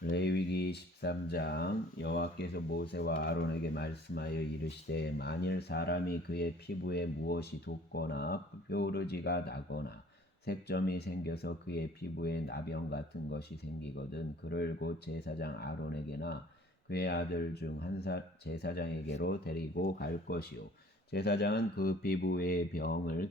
레위기 13장 여호와께서 모세와 아론에게 말씀하여 이르시되 만일 사람이 그의 피부에 무엇이 돋거나 뾰루지가 나거나 색점이 생겨서 그의 피부에 나병 같은 것이 생기거든 그를 곧 제사장 아론에게나 그의 아들 중 한 제사장에게로 데리고 갈 것이요 제사장은 그 피부의 병을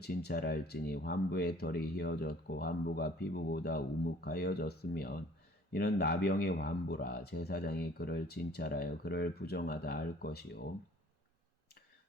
진찰할지니 환부의 털이 휘어졌고 환부가 피부보다 우묵하여졌으면 이는 나병의 환부라 제사장이 그를 진찰하여 그를 부정하다 할 것이요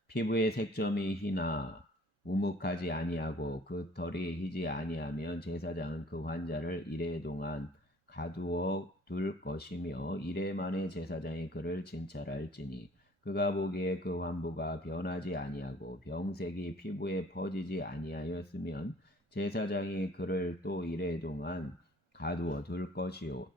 피부의 색점이 희나 우묵하지 아니하고 그 털이 희지 아니하면 제사장은 그 환자를 이래 동안 가두어 둘 것이며 이래 만에 제사장이 그를 진찰할지니 그가 보기에 그 환부가 변하지 아니하고 병색이 피부에 퍼지지 아니하였으면 제사장이 그를 또 이래 동안 가두어 둘 것이요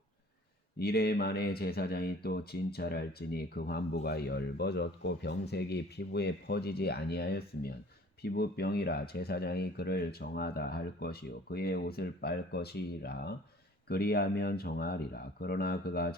이래 만에 제사장이 또 진찰할지니 그 환부가 열버졌고 병색이 피부에 퍼지지 아니하였으면 피부병이라 제사장이 그를 정하다 할 것이요 그의 옷을 빨 것이라 그리하면 정하리라 그러나 그가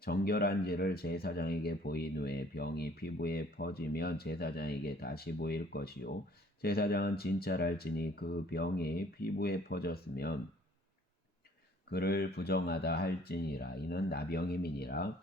정결한지를 제사장에게 보인 후에 병이 피부에 퍼지면 제사장에게 다시 보일 것이요 제사장은 진찰할지니 그 병이 피부에 퍼졌으면 그를 부정하다 할지니라 이는 나병임이니라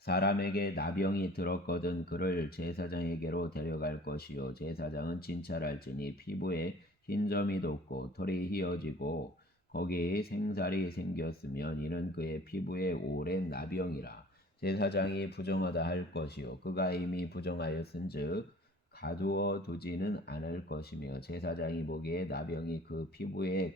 사람에게 나병이 들었거든 그를 제사장에게로 데려갈 것이요 제사장은 진찰할지니 피부에 흰 점이 돋고 털이 휘어지고 거기에 생살이 생겼으면 이는 그의 피부에 오랜 나병이라 제사장이 부정하다 할 것이요 그가 이미 부정하였은즉 가두어 두지는 않을 것이며 제사장이 보기에 나병이 그 피부에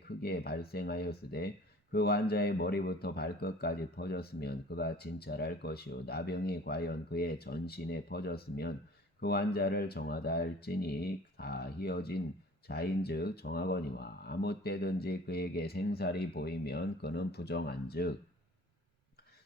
크게 발생하였으되 그 환자의 머리부터 발끝까지 퍼졌으면 그가 진찰할 것이요 나병이 과연 그의 전신에 퍼졌으면 그 환자를 정하다 할지니 다 휘어진 자인즉 정하거니와 아무 때든지 그에게 생살이 보이면 그는 부정한즉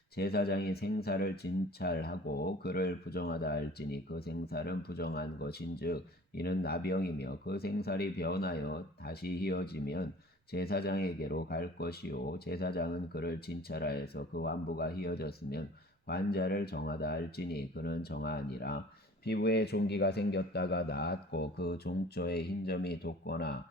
제사장이 생사를 진찰하고 그를 부정하다 할지니 그 생살은 부정한 것인즉 이는 나병이며 그 생살이 변하여 다시 휘어지면 제사장에게로 갈 것이요 제사장은 그를 진찰하여서 그 환부가 휘어졌으면 환자를 정하다 할지니 그는 정하니라 피부에 종기가 생겼다가 나았고 그 종초에 흰점이 돋거나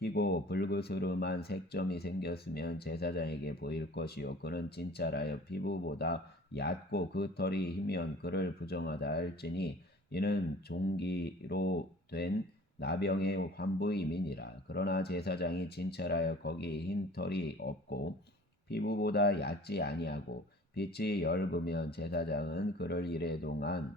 희고 불그스름한 색점이 생겼으면 제사장에게 보일 것이요 그는 진찰하여 피부보다 얕고 그 털이 희면 그를 부정하다 할지니 이는 종기로 된 나병의 환부임이니라 그러나 제사장이 진찰하여 거기 흰 털이 없고 피부보다 얕지 아니하고 빛이 엷으면 제사장은 그를 이래 동안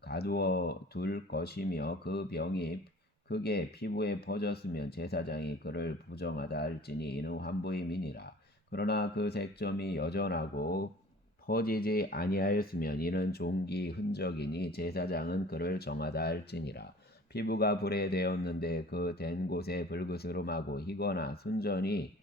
가두어 둘 것이며 그 병이 크게 피부에 퍼졌으면 제사장이 그를 부정하다 할지니 이는 환부임이니라. 그러나 그 색점이 여전하고 퍼지지 아니하였으면 이는 종기 흔적이니 제사장은 그를 정하다 할지니라. 피부가 불에 되었는데 그 된 곳에 불그스름하고 희거나 순전히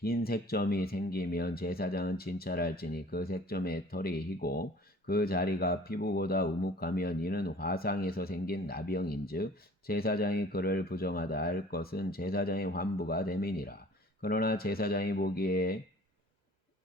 흰 색점이 생기면 제사장은 진찰할지니 그 색점의 털이 희고 그 자리가 피부보다 우묵하면 이는 화상에서 생긴 나병인즉 제사장이 그를 부정하다 할 것은 제사장의 환부가 됨이니라. 그러나 제사장이 보기에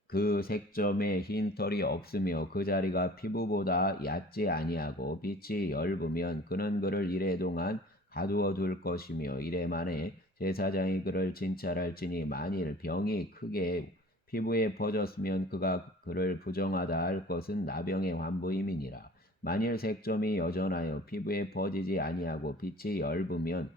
그 색점에 흰 털이 없으며 그 자리가 피부보다 얕지 아니하고 빛이 엷으면 그는 그를 이래 동안 가두어 둘 것이며 이래 만에 제사장이 그를 진찰할지니 만일 병이 크게 피부에 퍼졌으면 그가 그를 부정하다 할 것은 나병의 환부임이니라. 만일 색점이 여전하여 피부에 퍼지지 아니하고 빛이 엷으면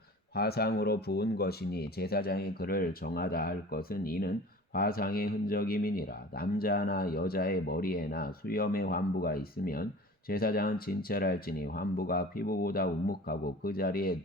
화상으로 부은 것이니 제사장이 그를 정하다 할 것은 이는 화상의 흔적임이니라. 남자나 여자의 머리에나 수염의 환부가 있으면 제사장은 진찰할지니 환부가 피부보다 우묵하고 그 자리에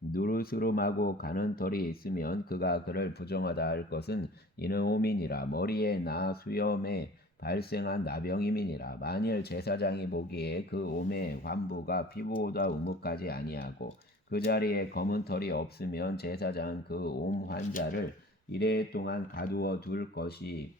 누르스름하고 가는 털이 있으면 그가 그를 부정하다 할 것은 이는 오민이라. 머리에나 수염에 발생한 나병임이니라. 만일 제사장이 보기에 그 옴의 환부가 피부보다 우묵하지 아니하고 그 자리에 검은 털이 없으면 제사장은 그 옴 환자를 이래 동안 가두어 둘 것이며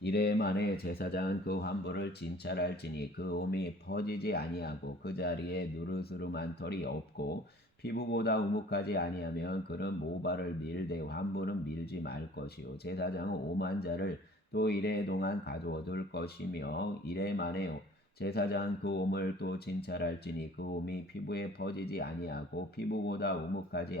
이래 만에 제사장은 그 환부를 진찰할지니 그 옴이 퍼지지 아니하고 그 자리에 누르스름한 털이 없고 피부보다 우묵하지 아니하면 그는 모발을 밀되 환부는 밀지 말 것이요 제사장은 오만 자를 또 이래 동안 가두어둘 것이며 이래 만에 제사장은 그 옴을 또 진찰할지니 그 옴이 피부에 퍼지지 아니하고 피부보다 우묵하지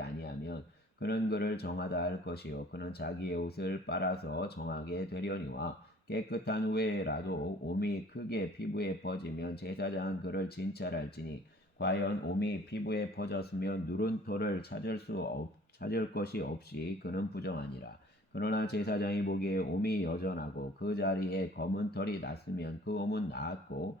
아니하면 그는 그를 정하다 할 것이요 그는 자기의 옷을 빨아서 정하게 되려니와 깨끗한 후에라도 옴이 크게 피부에 퍼지면 제사장은 그를 진찰할지니 과연 옴이 피부에 퍼졌으면 누른 털을 찾을 것이 없이 그는 부정하니라. 그러나 제사장이 보기에 옴이 여전하고 그 자리에 검은 털이 났으면 그 옴은 나았고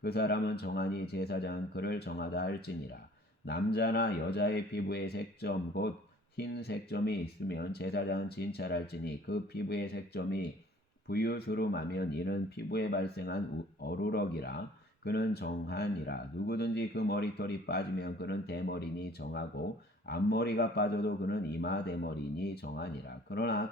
그 사람은 정하니 제사장은 그를 정하다 할지니라. 남자나 여자의 피부에 색점 곧 흰 색점이 있으면 제사장은 진찰할지니 그 피부의 색점이 부유스름하면 이는 피부에 발생한 어루럭이라. 그는 정하니라. 누구든지 그 머리털이 빠지면 그는 대머리니 정하고 앞머리가 빠져도 그는 이마 대머리니 정하니라. 그러나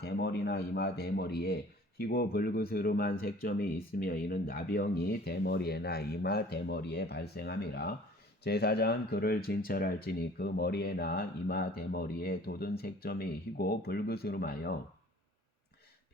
대머리나 이마 대머리에 희고 불그스름한 색점이 있으며 이는 나병이 대머리에나 이마 대머리에 발생함이라. 제사장은 그를 진찰할지니 그 머리에나 이마 대머리에 돋은 색점이 희고 불그스름하여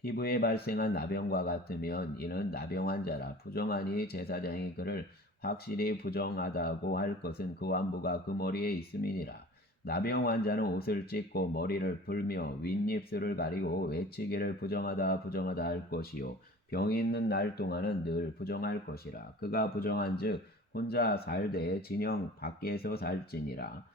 피부에 발생한 나병과 같으면 이는 나병 환자라. 부정하니 제사장이 그를 확실히 부정하다고 할 것은 그 환부가 그 머리에 있음이니라. 나병 환자는 옷을 찢고 머리를 풀며 윗입술을 가리고 외치기를 부정하다 부정하다 할 것이요 병이 있는 날 동안은 늘 부정할 것이라. 그가 부정한즉 혼자 살되 진영 밖에서 살지니라.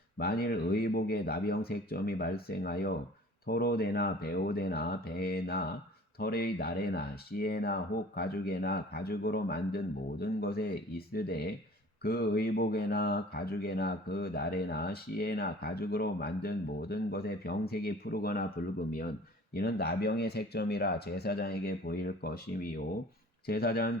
만일 의복에 나병 색점이 발생하여 토로대나 베오대나 배나 털의 나래나 씨에나 혹 가죽에나 가죽으로 만든 모든 것에 있으되 그 의복에나 가죽에나 그 나래나 씨에나 가죽으로 만든 모든 것에 병색이 푸르거나 붉으면 이는 나병의 색점이라 제사장에게 보일 것이요 제사장은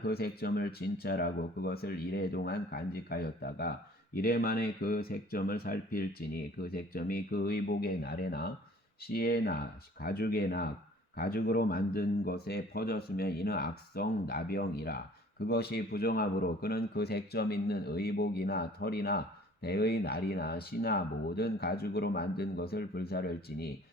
그 색점을 진찰하고 그것을 이래 동안 간직하였다가 이래 만에 그 색점을 살필지니 그 색점이 그 의복의 나래나 씨에나 가죽에나 가죽으로 만든 것에 퍼졌으면 이는 악성 나병이라. 그것이 부정함으로 그는 그 색점 있는 의복이나 털이나 배의 날이나 씨나 모든 가죽으로 만든 것을 불사를지니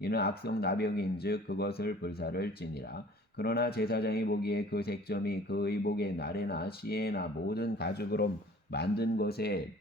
이는 악성 나병인즉 그것을 불사를지니라. 그러나 제사장이 보기에 그 색점이 그 의복의 날에나 씨에나 모든 가죽으로 만든 것에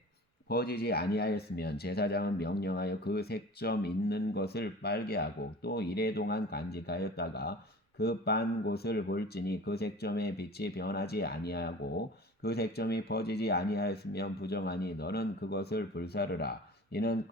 퍼지지 아니하였으면 제사장은 명령하여 그 색점 있는 것을 빨게 하고 또 이래 동안 간직하였다가 그 빤 곳을 볼지니 그 색점의 빛이 변하지 아니하고 그 색점이 퍼지지 아니하였으면 부정하니 너는 그것을 불사르라. 이는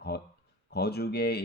거죽에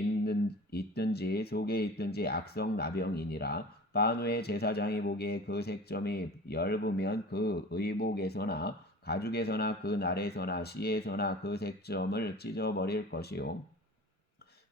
있든지 속에 있든지 악성 나병이니라. 빤 후에 제사장이 보기에 그 색점이 엷으면 그 의복에서나 가죽에서나 그 날에서나 씨에서나 그 색점을 찢어버릴 것이요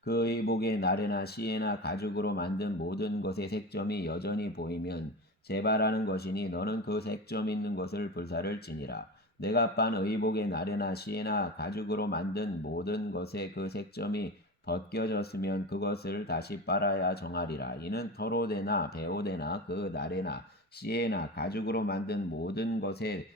그 의복의 날에나 씨에나 가죽으로 만든 모든 것의 색점이 여전히 보이면 재발하는 것이니 너는 그 색점 있는 것을 불사를지니라. 내가 빤 의복의 날에나 씨에나 가죽으로 만든 모든 것의 그 색점이 벗겨졌으면 그것을 다시 빨아야 정하리라. 이는 털옷에나 베옷에나 그 날에나 씨에나 가죽으로 만든 모든 것에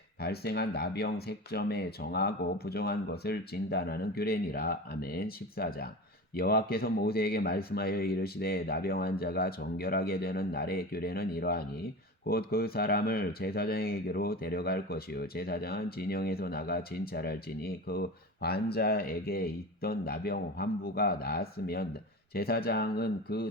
발생한 나병 색점에 정하고 부정한 것을 진단하는 규례니라. 아멘. 14장 여호와께서 모세에게 말씀하여 이르시되 나병한 자가 정결하게 되는 날의 규례는 이러하니 곧 그 사람을 제사장에게로 데려갈 것이요 제사장은 진영에서 나가 진찰할지니 그 환자에게 있던 나병 환부가 나았으면 제사장은 그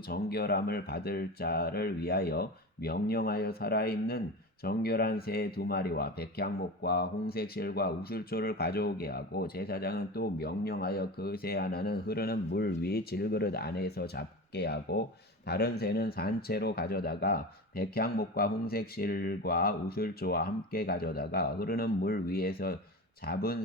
정결함을 받을 자를 위하여 명령하여 살아있는 정결한 새 2마리와 백향목과 홍색 실과 우슬초를 가져오게 하고 제사장은 또 명령하여 그 새 하나는 흐르는 물 위 질그릇 안에서 잡게 하고 다른 새는 산채로 가져다가 백향목과 홍색 실과 우슬초와 함께 가져다가 흐르는 물 위에서 잡은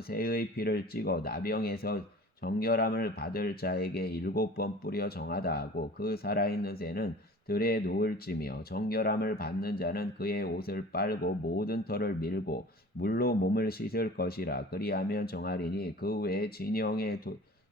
새의 피를 찍어 나병에서 정결함을 받을 자에게 7번 뿌려 정하다 하고 그 살아있는 새는 들에 놓을지며 정결함을 받는 자는 그의 옷을 빨고 모든 털을 밀고 물로 몸을 씻을 것이라. 그리하면 정하리니 그 외에 진영에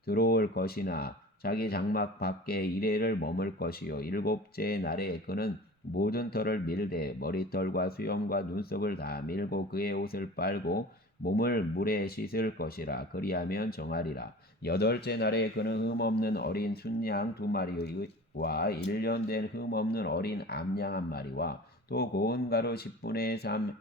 들어올 것이나 자기 장막 밖에 이레를 머물 것이요 7째 날에 그는 모든 털을 밀되 머리털과 수염과 눈썹을 다 밀고 그의 옷을 빨고 몸을 물에 씻을 것이라. 그리하면 정하리라. 여덟째 날에 그는 흠없는 어린 순양 2마리와 1년 된 흠없는 어린 암양 1마리와 또 고운 가루 10분의 3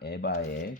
에바에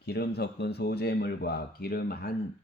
기름 섞은 소재물과 기름 한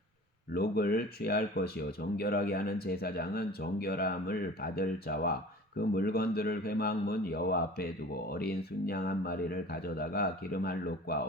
록을 취할 것이요 정결하게 하는 제사장은 정결함을 받을 자와 그 물건들을 회막문 여호와 앞에 두고 어린 순양 1마리를 가져다가 기름 한 록과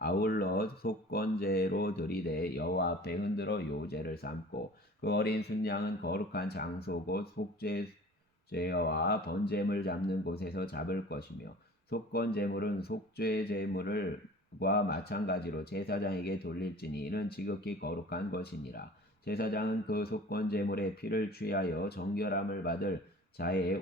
아울러 속건제로 들이대 여호와 앞에 흔들어 요제를 삼고 그 어린 순양은 거룩한 장소 곧 속죄제와 번제물 잡는 곳에서 잡을 것이며 속건제물은 속죄제물과 마찬가지로 제사장에게 돌릴지니 이는 지극히 거룩한 것이니라. 제사장은 그 속건제물의 피를 취하여 정결함을 받을 자의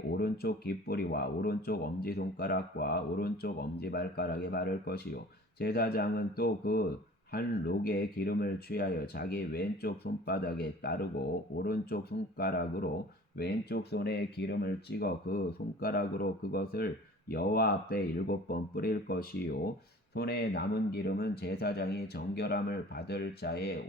오른쪽 귓뿌리와 오른쪽 엄지손가락과 오른쪽 엄지발가락에 바를 것이요 제사장은 또 그 한 록의 기름을 취하여 자기 왼쪽 손바닥에 따르고 오른쪽 손가락으로 왼쪽 손에 기름을 찍어 그 손가락으로 그것을 여호와 앞에 7번 뿌릴 것이요 손에 남은 기름은 제사장이 정결함을 받을 자의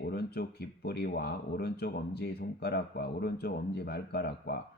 오른쪽 귓뿌리와 오른쪽 엄지 손가락과 오른쪽 엄지 발가락과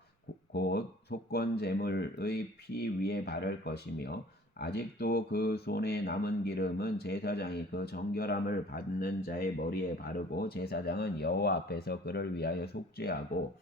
곧 속건제물의 피 위에 바를 것이며 아직도 그 손에 남은 기름은 제사장이 그 정결함을 받는 자의 머리에 바르고 제사장은 여호와 앞에서 그를 위하여 속죄하고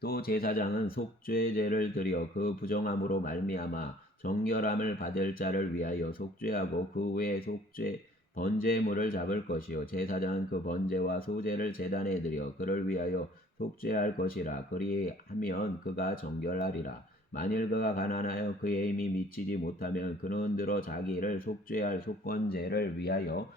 또 제사장은 속죄제를 드려 그 부정함으로 말미암아 정결함을 받을 자를 위하여 속죄하고 그 외에 속죄 번제물을 잡을 것이요 제사장은 그 번제와 소제를 제단에 드려 그를 위하여 속죄할 것이라 그리하면 그가 정결하리라. 만일 그가 가난하여 그의 힘이 미치지 못하면 그는 들어 자기를 속죄할 속건제를 위하여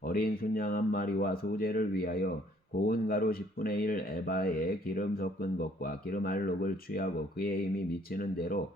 어린 순양 1마리와 소제를 위하여 고운 가루 10분의 1 에바에 기름 섞은 것과 기름 알록을 취하고 그의 힘이 미치는 대로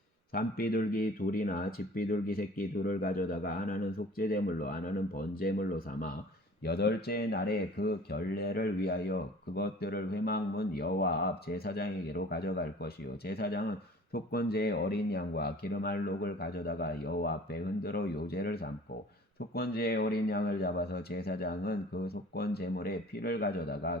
산비둘기 2이나 집비둘기 새끼 2를 가져다가 하나는 속죄제물로 하나는 번제물로 삼아 여덟째 날에 그 결례를 위하여 그것들을 회막문 여호와 앞 제사장에게로 가져갈 것이요 제사장은 속건제의 어린 양과 기름 알록을 가져다가 여호와 앞에 흔들어 요제를 삼고 속건제의 어린 양을 잡아서 제사장은 그 속건제물의 피를 가져다가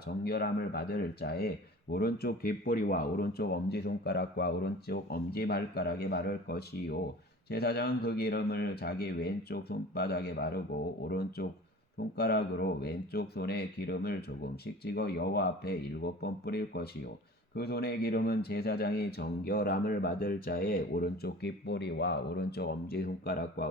정결함을 받을 자의 오른쪽 귓뿌리와 오른쪽 엄지손가락과 오른쪽 엄지발가락에 바를 것이요 제사장은 그 기름을 자기 왼쪽 손바닥에 바르고 오른쪽 손가락으로 왼쪽 손에 기름을 조금씩 찍어 여호와 앞에 7번 뿌릴 것이요 그 손의 기름은 제사장이 정결함을 받을 자의 오른쪽 귓뿌리와 오른쪽 엄지손가락과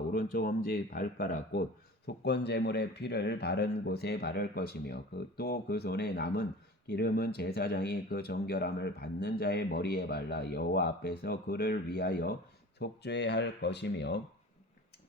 오른쪽 엄지발가락 곧 속건제물의 피를 바른 곳에 바를 것이며 또 그 손에 남은 기름은 제사장이 그 정결함을 받는 자의 머리에 발라 여호와 앞에서 그를 위하여 속죄할 것이며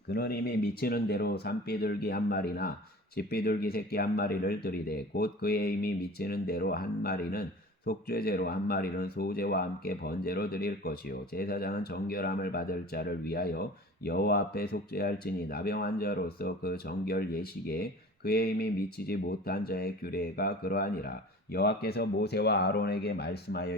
그는 이미 미치는 대로 산비둘기 1마리나 집비둘기 새끼 1마리를 들이되 곧 그의 힘이 미치는 대로 1마리는 속죄제로 1마리는 소제와 함께 번제로 드릴 것이요 제사장은 정결함을 받을 자를 위하여 여호와 앞에 속죄할지니 나병한 자로서 그 정결 예식에 그의 힘이 미치지 못한 자의 규례가 그러하니라. 여호와께서 모세와 아론에게 말씀하여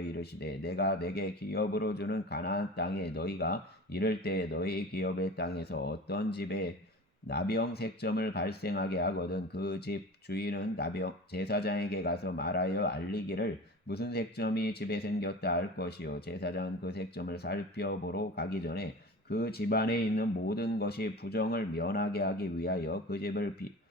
이르시되 내가 내게 기업으로 주는 가나안 땅에 너희가 이를 때에 너희 기업의 땅에서 어떤 집에 나병 색점을 발생하게 하거든 그 집 주인은 나병 제사장에게 가서 말하여 알리기를 무슨 색점이 집에 생겼다 할 것이요 제사장은 그 색점을 살펴보러 가기 전에 그 집안에 있는 모든 것이 부정을 면하게 하기 위하여 그 집을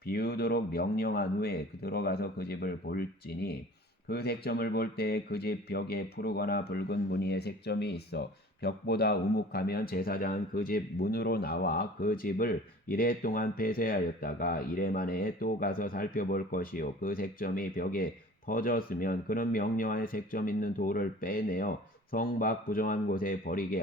비우도록 명령한 후에 들어가서 그 집을 볼지니 그 색점을 볼 때에 그 집 벽에 푸르거나 붉은 무늬의 색점이 있어 벽보다 우묵하면 제사장은 그 집 문으로 나와 그 집을 이래 동안 폐쇄하였다가 이래 만에 또 가서 살펴볼 것이요 그 색점이 벽에 퍼졌으면 그는 명령한 색점 있는 돌을 빼내어 성 밖 부정한 곳에 버리게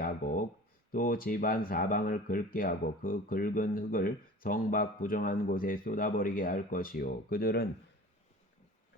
하고 또 집안 사방을 긁게 하고 그 긁은 흙을 성 밖 부정한 곳에 쏟아버리게 할 것이요 그들은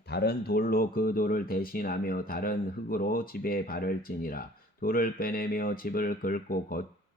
다른 돌로 그 돌을 대신하며 다른 흙으로 집에 바를지니라. 돌을 빼내며 집을 긁고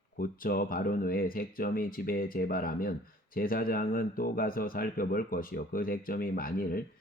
고쳐 바른 후에 색점이 집에 재발하면 제사장은 또 가서 살펴볼 것이요 그 색점이 만일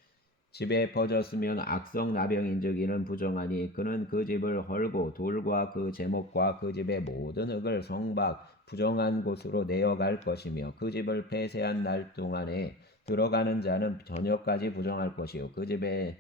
집에 퍼졌으면 악성 나병인즉 이는 부정하니 그는 그 집을 헐고 돌과 그 제목과 그 집의 모든 흙을 성 밖 부정한 곳으로 내어갈 것이며 그 집을 폐쇄한 날 동안에 들어가는 자는 저녁까지 부정할 것이요 그 집에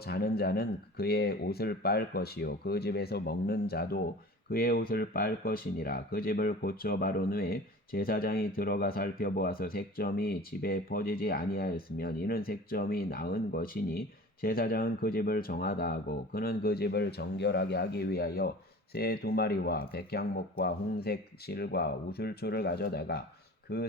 자는 자는 그의 옷을 빨 것이요 그 집에서 먹는 자도 그의 옷을 빨 것이니라. 그 집을 고쳐 바른 후에 제사장이 들어가 살펴보아서 색점이 집에 퍼지지 아니하였으면 이는 색점이 나은 것이니 제사장은 그 집을 정하다 하고 그는 그 집을 정결하게 하기 위하여 새 2마리와 백향목과 홍색 실과 우슬초를 가져다가 그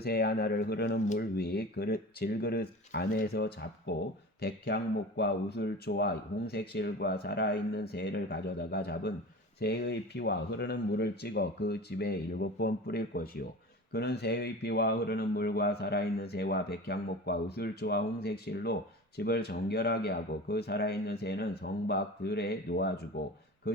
새 하나를 흐르는 물 위 질그릇 안에서 잡고 백향목과 우슬초와 홍색 실과 살아있는 새를 가져다가 잡은 새의 피와 흐르는 물을 찍어 그 집에 7번 뿌릴 것이요 그는 새의 피와 흐르는 물과 살아있는 새와 백향목과 우슬초와 홍색 실로 집을 정결하게 하고 그 살아있는 새는 성박 들에 놓아주고 그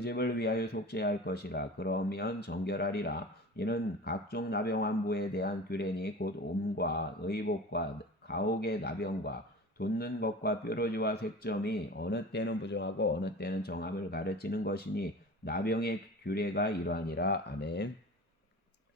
집을 위하여 속죄할 것이라. 그러면 정결하리라. 이는 각종 나병환부에 대한 규례니 곧 옴과 의복과 가옥의 나병과 돋는 것과 뾰루지와 색점이 어느 때는 부정하고 어느 때는 정함을 가르치는 것이니 나병의 규례가 이러하니라. 아멘.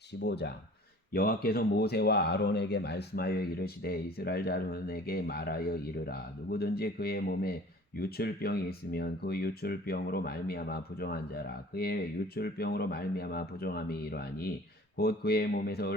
15장 여호와께서 모세와 아론에게 말씀하여 이르시되 이스라엘 자손에게 말하여 이르라. 누구든지 그의 몸에 유출병이 있으면 그 유출병으로 말미암아 부정한 자라. 그의 유출병으로 말미암아 부정함이 이러하니 곧 그의 몸에서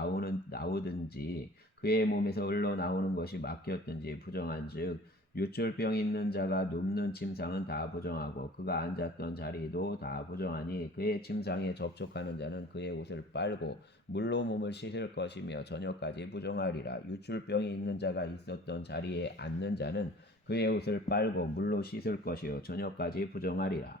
나오든지 그의 몸에서 나오는 것이 막혔든지 부정한즉 유출병 있는 자가 눕는 침상은 다 부정하고 그가 앉았던 자리도 다 부정하니 그의 침상에 접촉하는 자는 그의 옷을 빨고 물로 몸을 씻을 것이며 저녁까지 부정하리라. 유출병이 있는 자가 있었던 자리에 앉는 자는 그의 옷을 빨고 물로 씻을 것이요 저녁까지 부정하리라.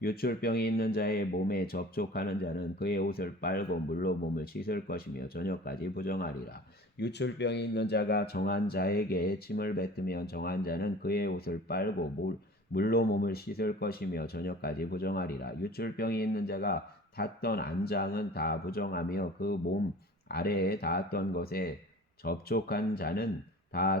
유출병이 있는 자의 몸에 접촉하는 자는 그의 옷을 빨고 물로 몸을 씻을 것이며 저녁까지 부정하리라. 유출병이 있는 자가 정한 자에게 침을 뱉으면 정한 자는 그의 옷을 빨고 물로 몸을 씻을 것이며 저녁까지 부정하리라. 유출병이 있는 자가 탔던 안장은 다 부정하며 그 몸 아래에 닿았던 것에 접촉한 자는 다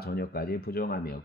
저녁까지 부정하며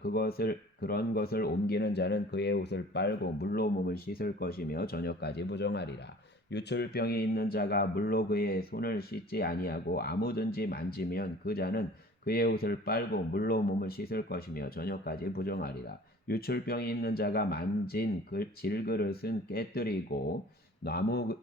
그런 것을 옮기는 자는 그의 옷을 빨고 물로 몸을 씻을 것이며 저녁까지 부정하리라. 유출병이 있는 자가 물로 그의 손을 씻지 아니하고 아무든지 만지면 그 자는 그의 옷을 빨고 물로 몸을 씻을 것이며 저녁까지 부정하리라. 유출병이 있는 자가 만진 질그릇은 깨뜨리고 나무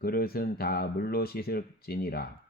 그릇은 다 물로 씻을지니라.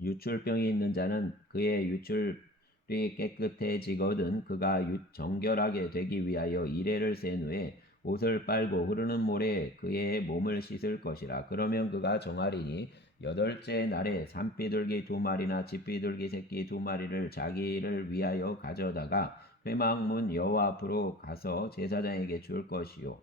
유출병이 있는 자는 그의 유출이 깨끗해지거든 그가 정결하게 되기 위하여 이레를 센 후에 옷을 빨고 흐르는 물에 그의 몸을 씻을 것이라. 그러면 그가 정하리니 8째 날에 산비둘기 2마리나 집비둘기 새끼 2마리를 자기를 위하여 가져다가 회막문 여호와 앞으로 가서 제사장에게 줄 것이요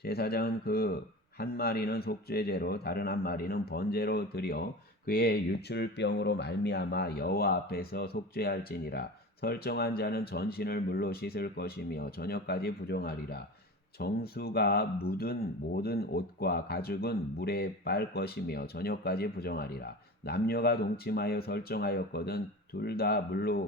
제사장은 그 한 마리는 속죄제로 다른 한 마리는 번제로 드려 그의 유출병으로 말미암아 여호와 앞에서 속죄할지니라. 설정한 자는 전신을 물로 씻을 것이며 저녁까지 부정하리라. 정수가 묻은 모든 옷과 가죽은 물에 빨 것이며 저녁까지 부정하리라. 남녀가 동침하여 설정하였거든 둘 다 물로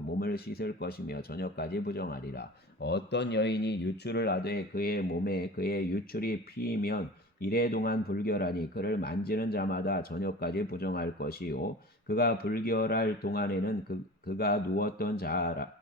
몸을 씻을 것이며 저녁까지 부정하리라. 어떤 여인이 유출을 하되 그의 몸에 그의 유출이 피이면 이래 동안 불결하니 그를 만지는 자마다 저녁까지 부정할 것이요 그가 불결할 동안에는 그가 누웠던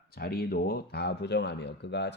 자리도 다 부정하며 그가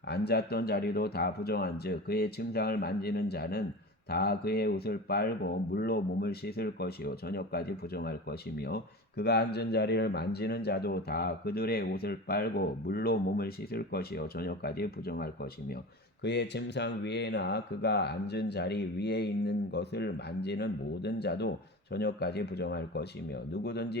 앉았던 자리도 다 부정한즉 그의 침상을 만지는 자는 다 그의 옷을 빨고 물로 몸을 씻을 것이요 저녁까지 부정할 것이며 그가 앉은 자리를 만지는 자도 다 그들의 옷을 빨고 물로 몸을 씻을 것이요 저녁까지 부정할 것이며 그의 침상 위에나 그가 앉은 자리 위에 있는 것을 만지는 모든 자도 저녁까지 부정할 것이며 누구든지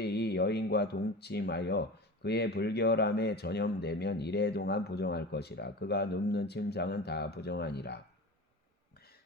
이 여인과 동침하여 그의 불결함에 전염되면 이래 동안 부정할 것이라. 그가 눕는 침상은 다 부정하니라.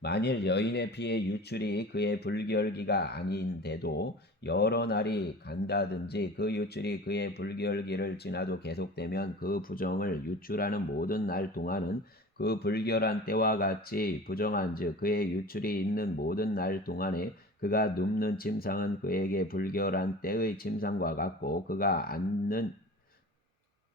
만일 여인의 피의 유출이 그의 불결기가 아닌데도 여러 날이 간다든지 그 유출이 그의 불결기를 지나도 계속되면 그 부정을 유출하는 모든 날 동안은 그 불결한 때와 같이 부정한즉 그의 유출이 있는 모든 날 동안에 그가 눕는 침상은 그에게 불결한 때의 침상과 같고 그가 앉는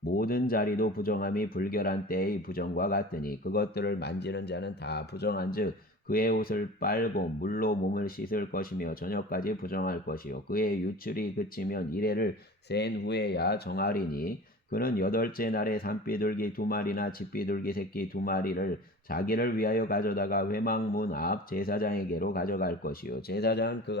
모든 자리도 부정함이 불결한 때의 부정과 같으니 그것들을 만지는 자는 다 부정한즉 그의 옷을 빨고 물로 몸을 씻을 것이며 저녁까지 부정할 것이요 그의 유출이 그치면 이레를 센 후에야 정하리니 그는 여덟째 날에 산비둘기 2마리나 집비둘기 새끼 2마리를 자기를 위하여 가져다가 회막문 앞 제사장에게로 가져갈 것이요 제사장은 그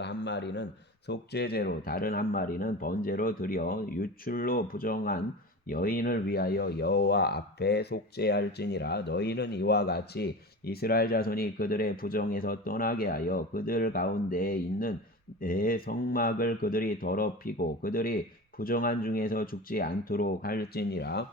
한 마리는 속죄제로 다른 한 마리는 번제로 드려 유출로 부정한 여인을 위하여 여호와 앞에 속죄할지니라. 너희는 이와 같이 이스라엘 자손이 그들의 부정에서 떠나게 하여 그들 가운데에 있는 내 성막을 그들이 더럽히고 그들이 부정한 중에서 죽지 않도록 할지니라.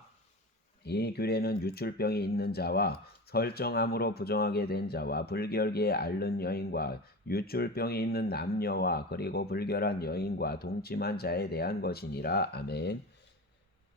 이 규례는 유출병이 있는 자와 설정함으로 부정하게 된 자와 불결기에 앓는 여인과 유출병이 있는 남녀와 그리고 불결한 여인과 동침한 자에 대한 것이니라. 아멘.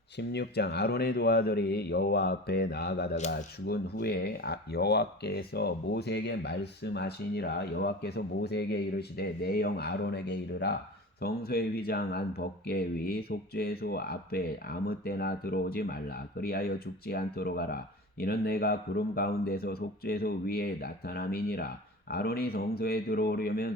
16장 아론의 두 아들이 여호와 앞에 나아가다가 죽은 후에 여호와께서 모세에게 말씀하시니라. 여호와께서 모세에게 이르시되 내 영 아론에게 이르라. 성소에 휘장한 법궤 위 속죄소 앞에 아무 때나 들어오지 말라. 그리하여 죽지 않도록 하라. 이는 내가 구름 가운데서 속죄소 위에 나타남이니라. 아론이 성소에 들어오려면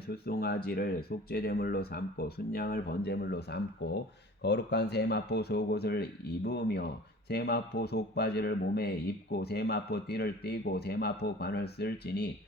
숫송아지를 속죄제물로 삼고 순양을 번제물로 삼고 거룩한 세마포 속옷을 입으며 세마포 속바지를 몸에 입고 세마포 띠를 띠고 세마포 관을 쓸지니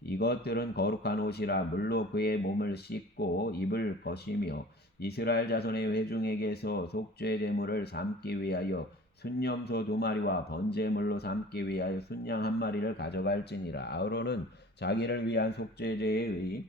이것들은 거룩한 옷이라. 물로 그의 몸을 씻고 입을 것이며 이스라엘 자손의 회중에게서 속죄 제물을 삼기 위하여 순염소 2마리와 번제물로 삼기 위하여 순양 1마리를 가져갈지니라. 아론은 자기를 위한 속죄제의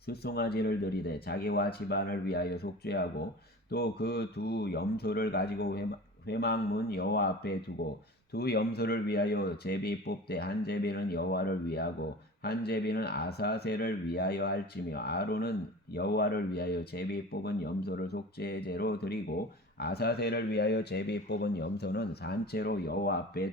숫송아지를 드리되 자기와 집안을 위하여 속죄하고 또 그 두 염소를 가지고 회막문 여호와 앞에 두고 두 염소를 위하여 제비 뽑되 한 제비는 여호와를 위하고 한 제비는 아사셀을 위하여 할지며 아론은 여호와를 위하여 제비 뽑은 염소를 속죄제로 드리고 아사셀을 위하여 제비 뽑은 염소는 산채로 여호와 앞에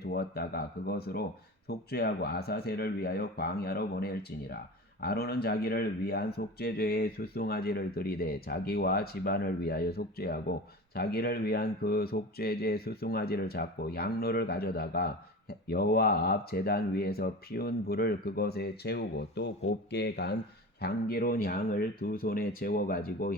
두었다가 그것으로 속죄하고 아사셀을 위하여 광야로 보낼지니라. 아론은 자기를 위한 속죄죄의 숫송아지를 드리되 자기와 집안을 위하여 속죄하고 자기를 위한 그 속죄제 숫송아지를 잡고 향로를 가져다가 여호와 앞 제단 위에서 피운 불을 그것에 채우고 또 곱게 간 향기로운 향을 두 손에 채워 가지고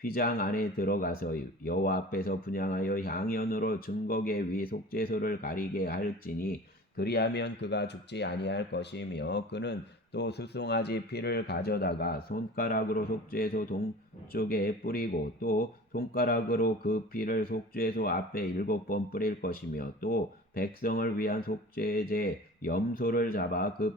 휘장 안에 들어가서 여호와 앞에서 분향하여 향연으로 증거계 위 속죄소를 가리게 할지니 그리하면 그가 죽지 아니할 것이며 그는 또 숫송아지 피를 가져다가 손가락으로 속죄소 동쪽에 뿌리고 또 손가락으로 그 피를 속죄소 앞에 7번 뿌릴 것이며 또 백성을 위한 속죄제 염소를 잡아 그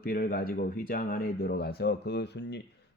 피를 가지고 휘장 안에 들어가서 그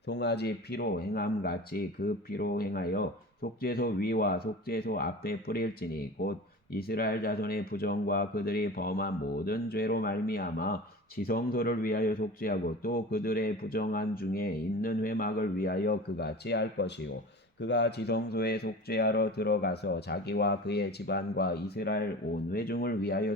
송아지 피로 행함같이 그 피로 행하여 속죄소 위와 속죄소 앞에 뿌릴지니 곧 이스라엘 자손의 부정과 그들이 범한 모든 죄로 말미암아 지성소를 위하여 속죄하고 또 그들의 부정한 중에 있는 회막을 위하여 그같이 할 것이요 그가 지성소에 속죄하러 들어가서 자기와 그의 집안과 이스라엘 온 회중을 위하여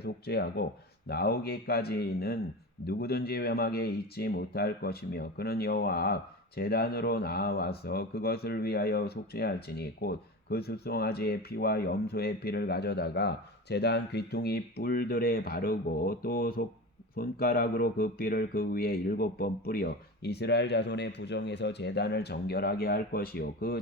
속죄하고 나오기까지는 누구든지 회막에 있지 못할 것이며 그는 여호와 앞 제단으로 나와서 그것을 위하여 속죄할지니 곧 그 숫송아지의 피와 염소의 피를 가져다가 제단 귀퉁이 뿔들에 바르고 또 손가락으로 그 피를 그 위에 7번 뿌려 이스라엘 자손의 부정에서 제단을 정결하게 할 것이요 그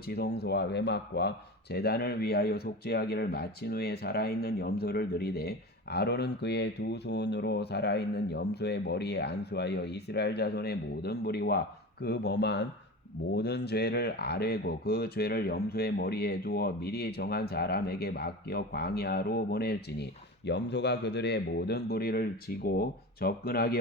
지성소와 회막과 제단을 위하여 속죄하기를 마친 후에 살아있는 염소를 드리되 아론은 그의 두 손으로 살아있는 염소의 머리에 안수하여 이스라엘 자손의 모든 무리와 그 범한 모든 죄를 아뢰고 그 죄를 염소의 머리에 두어 미리 정한 사람에게 맡겨 광야로 보낼지니 염소가 그들의 모든 무리를 지고 접근하기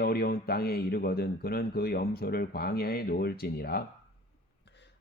어려운 땅에 이르거든 그는 그 염소를 광야에 놓을지니라.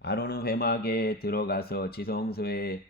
아론은 회막에 들어가서 지성소에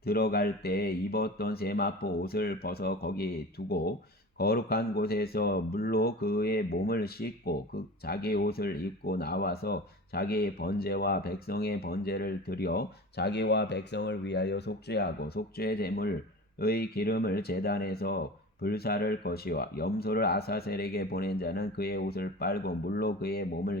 들어갈 때 입었던 세마포 옷을 벗어 거기 두고 거룩한 곳에서 물로 그의 몸을 씻고 그 자기 옷을 입고 나와서 자기의 번제와 백성의 번제를 드려 자기와 백성을 위하여 속죄하고 속죄 제물의 기름을 제단에서 불사를 것이와 염소를 아사셀에게 보낸 자는 그의 옷을 빨고 물로 그의 몸을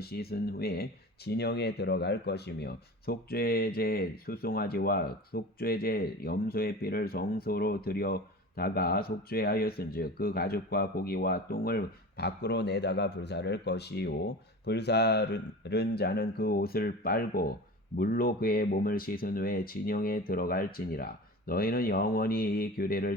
씻은 후에 진영에 들어갈 것이며 속죄제 숫송아지와 속죄제 염소의 피를 성소로 들여다가 속죄하였은즉 그 가죽과 고기와 똥을 밖으로 내다가 불사를 것이요 불사른 자는 그 옷을 빨고 물로 그의 몸을 씻은 후에 진영에 들어갈지니라. 너희는 영원히 이 규례를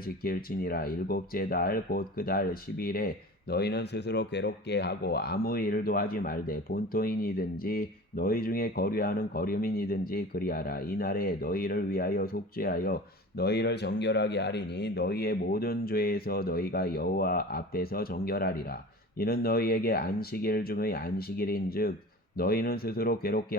지킬지니라. 일곱째 달 곧 그 달 10일에 너희는 스스로 괴롭게 하고 아무 일도 하지 말되 본토인이든지 너희 중에 거류하는 거류민이든지 그리하라. 이날에 너희를 위하여 속죄하여 너희를 정결하게 하리니 너희의 모든 죄에서 너희가 여호와 앞에서 정결하리라. 이는 너희에게 안식일 중의 안식일인즉 너희는 스스로 괴롭게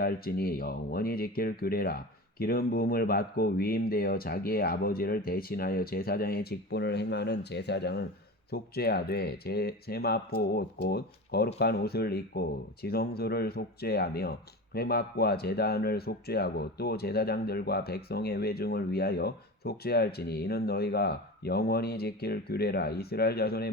할지니 영원히 지킬 규례라. 기름 부음을 받고 위임되어 자기의 아버지를 대신하여 제사장의 직분을 행하는 제사장은 속죄하되 세마포 옷 곧 거룩한 옷을 입고 지성소를 속죄하며 회막과 제단을 속죄하고 또 제사장들과 백성의 회중을 위하여 속죄할지니 이는 너희가 영원히 지킬 규례라. 이스라엘 자손의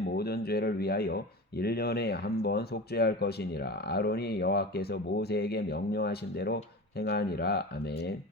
모든 죄를 위하여 1년에 한 번 속죄할 것이니라. 아론이 여호와께서 모세에게 명령하신 대로 행하니라. 아멘.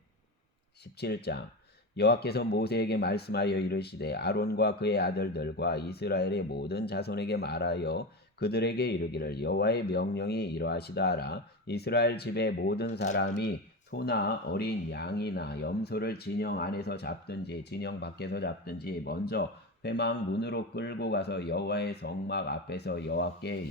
17장 여호와께서 모세에게 말씀하여 이르시되 아론과 그의 아들들과 이스라엘의 모든 자손에게 말하여 그들에게 이르기를 여호와의 명령이 이러하시다 하라. 이스라엘 집의 모든 사람이 소나 어린 양이나 염소를 진영 안에서 잡든지 진영 밖에서 잡든지 먼저 회막 문으로 끌고 가서 여호와의 성막 앞에서 여호와께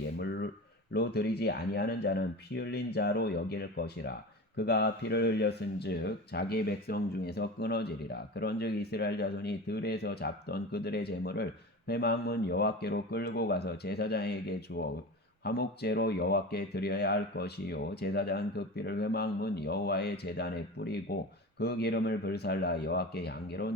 예물로 드리지 아니하는 자는 피 흘린 자로 여길 것이라. 그가 피를 흘렸은즉 자기 백성 중에서 끊어지리라. 그런즉 이스라엘 자손이 들에서 잡던 그들의 제물을 회막문 여호와께로 끌고 가서 제사장에게 주어 화목제로 여호와께 드려야 할 것이요 제사장은 그 피를 회막문 여호와의 제단에 뿌리고 그 기름을 불살라 여호와께 향기로운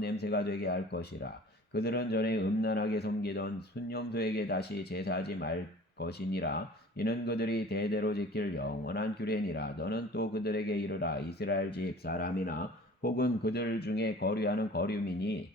냄새가 되게 할 것이라. 그들은 전에 음란하게 섬기던 순념소에게 다시 제사하지 말 것이니라. 이는 그들이 대대로 지킬 영원한 규례니라. 너는 또 그들에게 이르라. 이스라엘 집 사람이나 혹은 그들 중에 거류하는 거류민이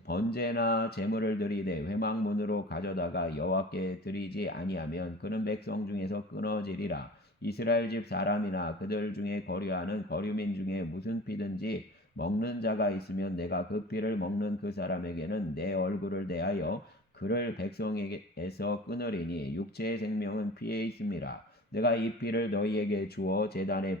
번제나 제물을 드리되 회막문으로 가져다가 여호와께 드리지 아니하면 그는 백성 중에서 끊어지리라. 이스라엘 집 사람이나 그들 중에 거류하는 거류민 중에 무슨 피든지 먹는 자가 있으면 내가 그 피를 먹는 그 사람에게는 내 얼굴을 대하여 그를 백성에게서 끊으리니 육체의 생명은 피에 있음이라. 내가 이 피를 너희에게 주어 제단에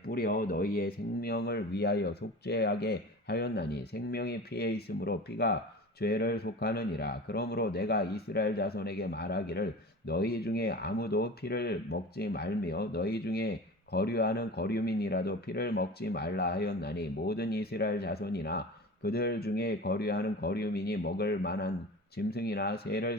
뿌려 너희의 생명을 위하여 속죄하게 하였나니 생명이 피에 있으므로 피가 죄를 속하느니라. 그러므로 내가 이스라엘 자손에게 말하기를 너희 중에 아무도 피를 먹지 말며 너희 중에 거류하는 거류민이라도 피를 먹지 말라 하였나니 모든 이스라엘 자손이나 그들 중에 거류하는 거류민이 먹을 만한 짐승이나 새를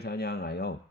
사냥하여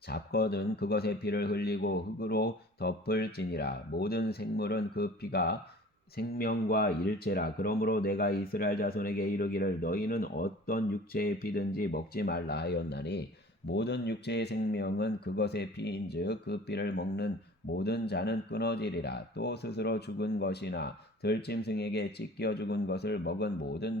잡거든 그것의 피를 흘리고 흙으로 덮을지니라. 모든 생물은 그 피가 생명과 일체라. 그러므로 내가 이스라엘 자손에게 이르기를 너희는 어떤 육체의 피든지 먹지 말라 하였나니 모든 육체의 생명은 그것의 피인즉 그 피를 먹는 모든 자는 끊어지리라. 또 스스로 죽은 것이나 들짐승에게 찢겨 죽은 것을 먹은 모든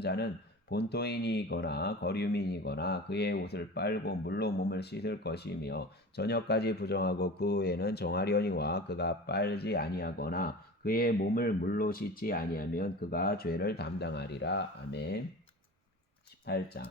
자는 본토인이거나 거류민이거나 그의 옷을 빨고 물로 몸을 씻을 것이며 저녁까지 부정하고 그 후에는 정하려니와 그가 빨지 아니하거나 그의 몸을 물로 씻지 아니하면 그가 죄를 담당하리라. 아멘. 18장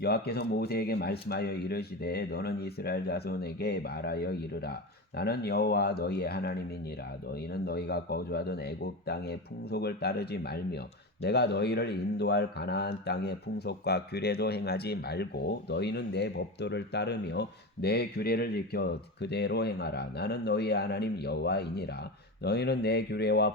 여호와께서 모세에게 말씀하여 이르시되 너는 이스라엘 자손에게 말하여 이르라. 나는 여호와 너희의 하나님이니라. 너희는 너희가 거주하던 애굽 땅의 풍속을 따르지 말며 내가 너희를 인도할 가나안 땅의 풍속과 규례도 행하지 말고 너희는 내 법도를 따르며 내 규례를 지켜 그대로 행하라. 나는 너희의 하나님 여호와이니라. 너희는 내 규례와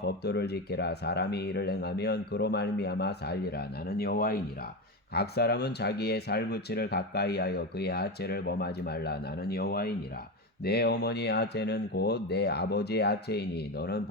법도를 지키라. 사람이 이를 행하면 그로 말미암아 살리라. 나는 여호와이니라. 각 사람은 자기의 살붙이를 가까이하여 그의 하체를 범하지 말라. 나는 여호와이니라. 내 어머니의 하체는 곧 내 아버지의 하체이니 너는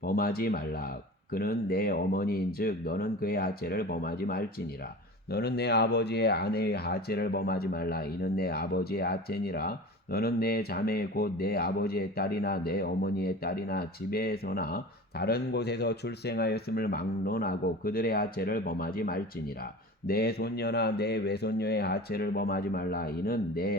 범하지 말라. 그는 내 어머니인즉 너는 그의 하체를 범하지 말지니라. 너는 내 아버지의 아내의 하체를 범하지 말라. 이는 내 아버지의 하체니라. 너는 내 자매 곧 내 아버지의 딸이나 내 어머니의 딸이나 집에서나 다른 곳에서 출생하였음을 막론하고 그들의 하체를 범하지 말지니라. 내 손녀나 내 외손녀의 하체를 범하지 말라. 이는 내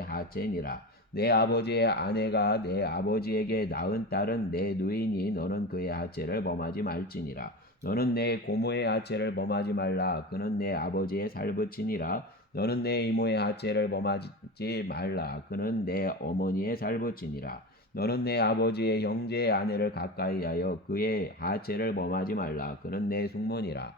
하체니라. 내 아버지의 아내가 내 아버지에게 낳은 딸은 내 누이니 너는 그의 하체를 범하지 말지니라. 너는 내 고모의 하체를 범하지 말라. 그는 내 아버지의 살붙이니라. 너는 내 이모의 하체를 범하지 말라. 그는 내 어머니의 살붙이니라. 너는 내 아버지의 형제의 아내를 가까이하여 그의 하체를 범하지 말라. 그는 내 숙모니라.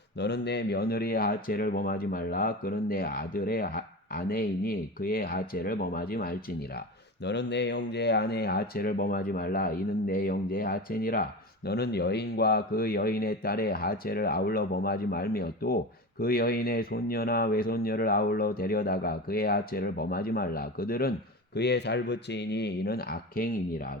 너는 내 며느리의 하체를 범하지 말라. 그는 내 아들의 아내이니 그의 하체를 범하지 말지니라. 너는 내 형제의 아내의 하체를 범하지 말라. 이는 내 형제의 하체니라. 너는 여인과 그 여인의 딸의 하체를 아울러 범하지 말며 또 그 여인의 손녀나 외손녀를 아울러 데려다가 그의 하체를 범하지 말라. 그들은 그의 살부치이니 이는 악행이니라.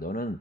너는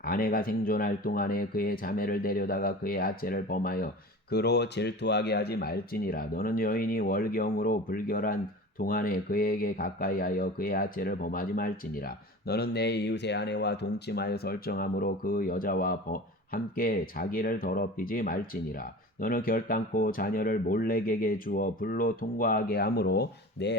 아내가 생존할 동안에 그의 자매를 데려다가 그의 하체를 범하여 그로 질투하게 하지 말지니라. 너는 여인이 월경으로 불결한 동안에 그에게 가까이하여 그의 하체를 범하지 말지니라. 너는 내 이웃의 아내와 동침하여 설정함으로 그 여자와 함께 자기를 더럽히지 말지니라. 너는 결단코 자녀를 몰래에게 주어 불로 통과하게 함으로 내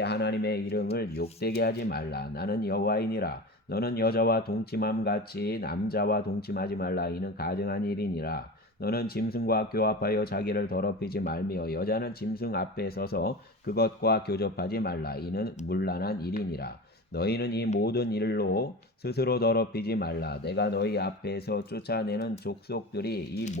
하나님의 이름을 욕되게 하지 말라. 나는 여호와이니라. 너는 여자와 동침함 같이 남자와 동침하지 말라. 이는 가증한 일이니라. 너는 짐승과 교합하여 자기를 더럽히지 말며 여자는 짐승 앞에 서서 그것과 교접하지 말라. 이는 문란한 일이니라. 너희는 이 모든 일로 스스로 더럽히지 말라. 내가 너희 앞에서 쫓아내는 족속들이 이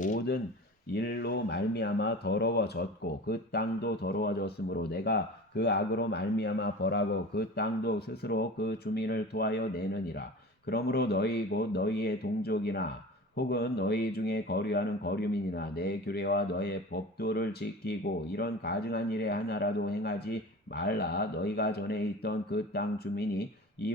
모든 일로 말미암아 더러워졌고 그 땅도 더러워졌으므로 내가 그 악으로 말미암아 벌하고 그 땅도 스스로 그 주민을 토하여 내느니라. 그러므로 너희 곧 너희의 동족이나 혹은 너희 중에 거류하는 거류민이나 내 규례와 너의 법도를 지키고 이런 가증한 일에 하나라도 행하지 말라. 너희가 전에 있던 그 땅 주민이 이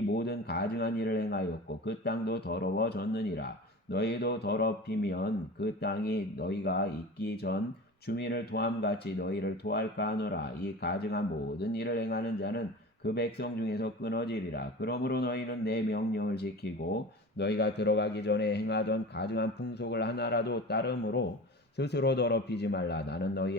모든 가증한 일을 행하였고 그 땅도 더러워졌느니라. 너희도 더럽히면 그 땅이 너희가 있기 전 주민을 토함같이 너희를 토할까 하노라. 이 가증한 모든 일을 행하는 자는 그 백성 중에서 끊어지리라. 그러므로 너희는 내 명령을 지키고 너희가 들어가기 전에 행하던 가증한 풍속을 하나라도 따름으로 스스로 더럽히지 말라. 나는 너희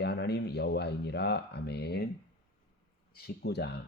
하나님 여호와이니라. 아멘. 19장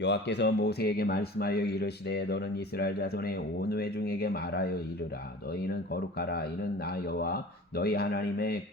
여호와께서 모세에게 말씀하여 이르시되 너는 이스라엘 자손의 온 회중에게 말하여 이르라. 너희는 거룩하라. 이는 나 여호와 너희 하나님의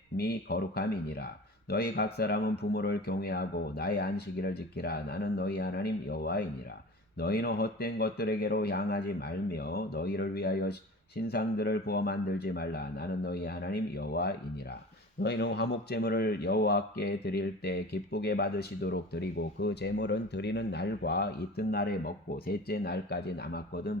거룩함이니라. 너희 각 사람은 부모를 경외하고 나의 안식일을 지키라. 나는 너희 하나님 여호와이니라. 너희는 헛된 것들에게로 향하지 말며 너희를 위하여 신상들을 부어 만들지 말라. 나는 너희 하나님 여호와이니라. 너희는 화목 제물을 여호와께 드릴 때 기쁘게 받으시도록 드리고 그 제물은 드리는 날과 이튿날에 먹고 셋째 날까지 남았거든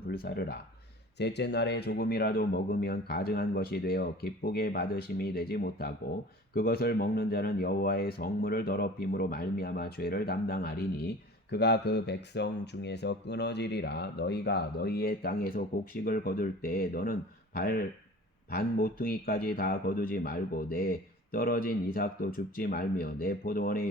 불사르라. 셋째 날에 조금이라도 먹으면 가증한 것이 되어 기쁘게 받으심이 되지 못하고 그것을 먹는 자는 여호와의 성물을 더럽힘으로 말미암아 죄를 담당하리니 그가 그 백성 중에서 끊어지리라. 너희가 너희의 땅에서 곡식을 거둘 때에 너는 반 모퉁이까지 다 거두지 말고 내 떨어진 이삭도 줍지 말며 내 포도원의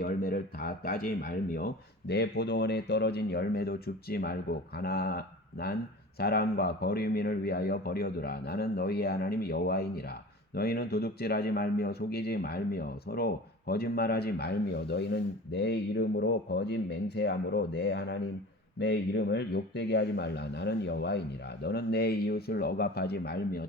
열매를 다 따지 말며 내 포도원에 떨어진 열매도 줍지 말고 가난한 사람과 거류민을 위하여 버려두라. 나는 너희의 하나님 여호와이니라. 너희는 도둑질하지 말며 속이지 말며 서로 거짓말하지 말며 너희는 내 이름으로 거짓 맹세함으로 내 하나님의 이름을 욕되게 하지 말라. 나는 여호와이니라. 너는 내 이웃을 억압하지 말며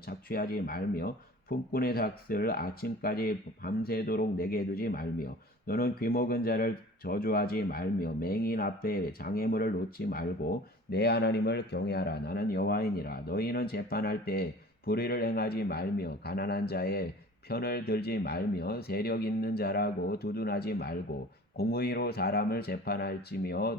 착취하지 말며 품꾼의 삭슬 아침까지 밤새도록 내게 두지 말며 너는 귀먹은 자를 저주하지 말며 맹인 앞에 장애물을 놓지 말고 내 하나님을 경외하라. 나는 여호와이니라. 너희는 재판할 때 불의를 행하지 말며 가난한 자의 편을 들지 말며 세력 있는 자라고 두둔하지 말고 공의로 사람을 재판할지며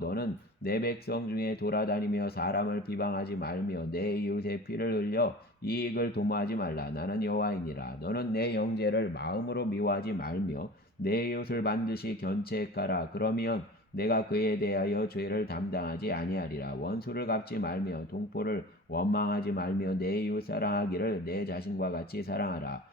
너는 내 백성 중에 돌아다니며 사람을 비방하지 말며 내 이웃의 피를 흘려 이익을 도모하지 말라. 나는 여호와이니라. 너는 내 형제를 마음으로 미워하지 말며 내 이웃을 반드시 견책하라. 그러면 내가 그에 대하여 죄를 담당하지 아니하리라. 원수를 갚지 말며 동포를 원망하지 말며 내 이웃 사랑하기를 내 자신과 같이 사랑하라.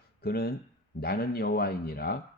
나는 여호와이니라.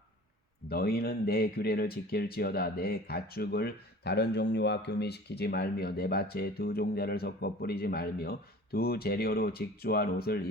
너희는 내 규례를 지킬지어다. 내 가축을 다른 종류와 교미시키지 말며 내 밭에 두 종자를 섞어 뿌리지 말며 두 재료로 직조한 옷을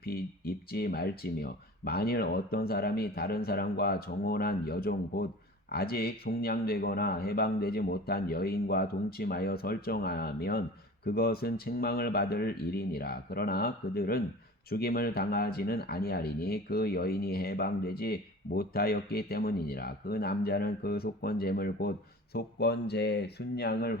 입지 말지며 만일 어떤 사람이 다른 사람과 정혼한 여종 곧 아직 속량되거나 해방되지 못한 여인과 동침하여 설정하면 그것은 책망을 받을 일이니라. 그러나 그들은 죽임을 당하지는 아니하리니 그 여인이 해방되지 못하였기 때문이니라. 그 남자는 그 속건 제물 곧 속건제 순양을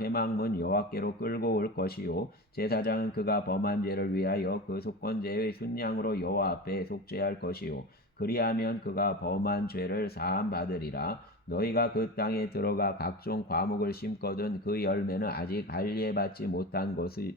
회막문 여호와께로 끌고 올 것이요 제사장은 그가 범한 죄를 위하여 그 속건제의 순양으로 여호와 앞에 속죄할 것이요 그리하면 그가 범한 죄를 사함 받으리라. 너희가 그 땅에 들어가 각종 과목을 심거든 그 열매는 아직 할례받지 못한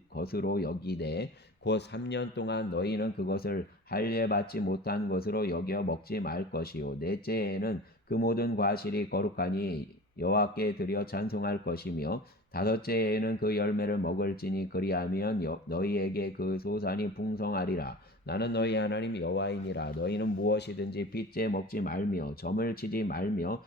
것으로 여기되 곧 3년 동안 너희는 그것을 할례받지 못한 것으로 여겨 먹지 말 것이요 넷째 해에는 그 모든 과실이 거룩하니 여호와께 드려 찬송할 것이며 다섯째 해에는 그 열매를 먹을지니 그리하면 너희에게 그 소산이 풍성하리라. 나는 너희 하나님 여호와이니라. 너희는 무엇이든지 빚제 먹지 말며 점을 치지 말며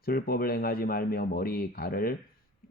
술법을 행하지 말며 머리칼을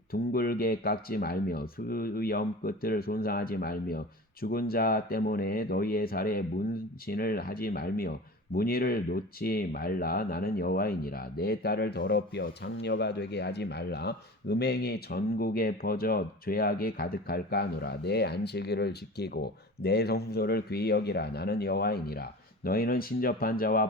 둥글게 깎지 말며 수염 끝을 손상하지 말며 죽은 자 때문에 너희의 살에 문신을 하지 말며 문의를 놓지 말라. 나는 여호와이니라. 내 딸을 더럽혀 장녀가 되게 하지 말라. 음행이 전국에 퍼져 죄악이 가득할까 하노라. 내 안식일을 지키고 내 성소를 귀히 여기라. 나는 여호와이니라. 너희는 신접한 자와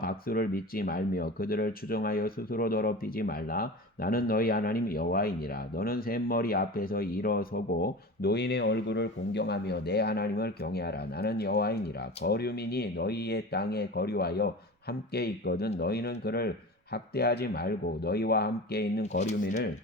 박수를 믿지 말며 그들을 추종하여 스스로 더럽히지 말라. 나는 너희 하나님 여호와이니라. 너는 샘머리 앞에서 일어서고 노인의 얼굴을 공경하며 내 하나님을 경외하라. 나는 여호와이니라. 거류민이 너희의 땅에 거류하여 함께 있거든 너희는 그를 학대하지 말고 너희와 함께 있는 거류민을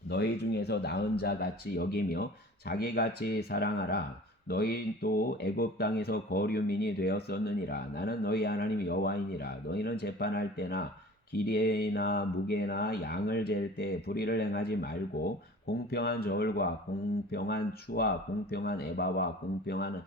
너희 중에서 나은 자 같이 여기며 자기같이 사랑하라. 너희 또 애굽 땅에서 거류민이 되었었느니라. 나는 너희 하나님 여호와이니라. 너희는 재판할 때나 기레나 무게나 양을 잴 때 불의를 행하지 말고 공평한 저울과 공평한 추와 공평한 에바와 공평한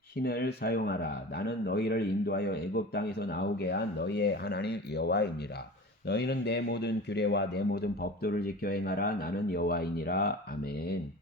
흰을 사용하라. 나는 너희를 인도하여 애굽 땅에서 나오게 한 너희의 하나님 여호와이니라. 너희는 내 모든 규례와 내 모든 법도를 지켜 행하라. 나는 여호와이니라. 아멘.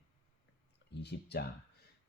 20장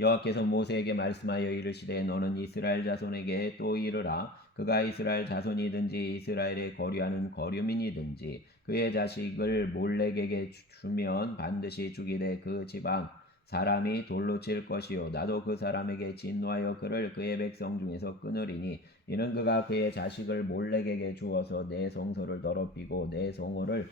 여호와께서 모세에게 말씀하여 이르시되 너는 이스라엘 자손에게 또 이르라. 그가 이스라엘 자손이든지 이스라엘에 거류하는 거류민이든지 그의 자식을 몰렉에게 주면 반드시 죽이되 그 지방 사람이 돌로 칠 것이요 나도 그 사람에게 진노하여 그를 그의 백성 중에서 끊으리니 이는 그가 그의 자식을 몰렉에게 주어서 내 성소를 더럽히고 내 성호를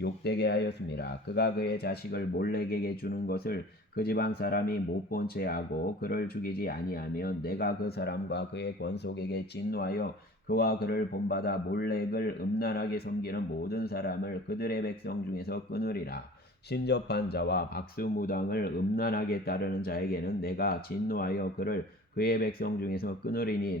욕되게 하였습니다. 그가 그의 자식을 몰렉에게 주는 것을 그 지방 사람이 못 본 채 하고 그를 죽이지 아니하면 내가 그 사람과 그의 권속에게 진노하여 그와 그를 본받아 몰렉을 음란하게 섬기는 모든 사람을 그들의 백성 중에서 끊으리라. 신접한 자와 박수무당을 음란하게 따르는 자에게는 내가 진노하여 그를 그의 백성 중에서 끊으리니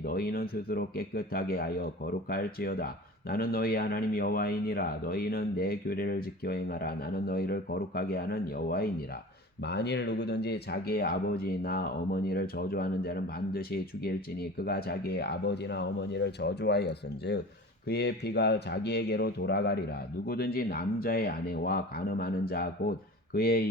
너희는 스스로 깨끗하게 하여 거룩할지어다. 나는 너희 하나님 여호와이니라. 너희는 내 규례를 지켜 행하라. 나는 너희를 거룩하게 하는 여호와이니라. 만일 누구든지 자기의 아버지나 어머니를 저주하는 자는 반드시 죽일지니 그가 자기의 아버지나 어머니를 저주하였은즉 그의 피가 자기에게로 돌아가리라. 누구든지 남자의 아내와 간음하는 자 곧 그의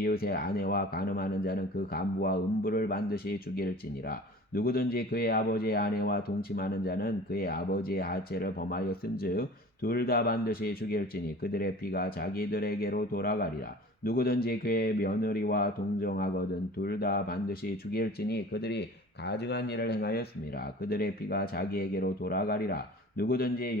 이웃의 아내와 간음하는 자는 그 간부와 음부를 반드시 죽일지니라. 누구든지 그의 아버지의 아내와 동침하는 자는 그의 아버지의 하체를 범하였은즉 둘 다 반드시 죽일지니 그들의 피가 자기들에게로 돌아가리라. 누구든지 그의 며느리와 동정하거든 둘 다 반드시 죽일지니 그들이 가증한 일을 행하였습니다. 그들의 피가 자기에게로 돌아가리라. 누구든지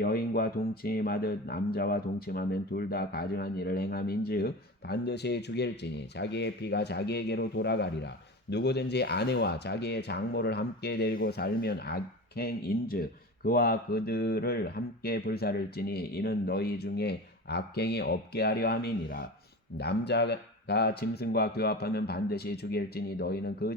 여인과 동침하듯 남자와 동침하면 둘 다 가증한 일을 행함인즉 반드시 죽일지니 자기의 피가 자기에게로 돌아가리라. 누구든지 아내와 자기의 장모를 함께 데리고 살면 악행인즉 그와 그들을 함께 불살을지니 이는 너희 중에 악행이 없게 하려 함이니라. 남자가 짐승과 교합하면 반드시 죽일지니 너희는 그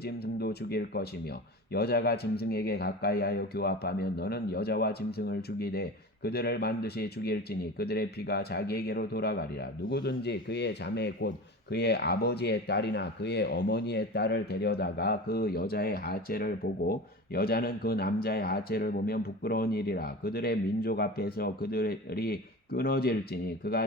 짐승도 죽일 것이며 여자가 짐승에게 가까이하여 교합하면 너는 여자와 짐승을 죽이되 그들을 반드시 죽일지니 그들의 피가 자기에게로 돌아가리라. 누구든지 그의 자매 곧 그의 아버지의 딸이나 그의 어머니의 딸을 데려다가 그 여자의 하체를 보고 여자는 그 남자의 하체를 보면 부끄러운 일이라. 그들의 민족 앞에서 그들이 끊어질지니 그가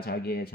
자기의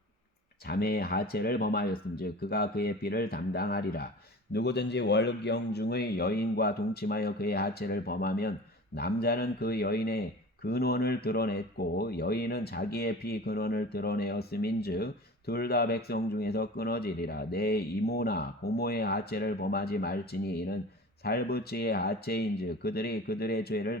자매의 하체를 범하였음즉 그가 그의 피를 담당하리라. 누구든지 월경 중의 여인과 동침하여 그의 하체를 범하면 남자는 그 여인의 근원을 드러냈고 여인은 자기의 피 근원을 드러내었음인즉 둘 다 백성 중에서 끊어지리라. 내 이모나 고모의 하체를 범하지 말지니 이는 살부치의 하체인즉 그들이 그들의 죄를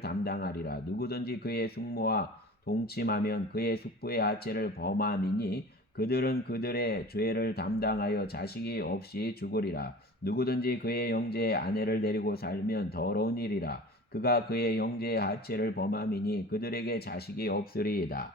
담당하리라. 누구든지 그의 숙모와 동침하면 그의 숙부의 하체를 범함이니 그들은 그들의 죄를 담당하여 자식이 없이 죽으리라. 누구든지 그의 형제의 아내를 데리고 살면 더러운 일이라. 그가 그의 형제의 하체를 범함이니 그들에게 자식이 없으리이다.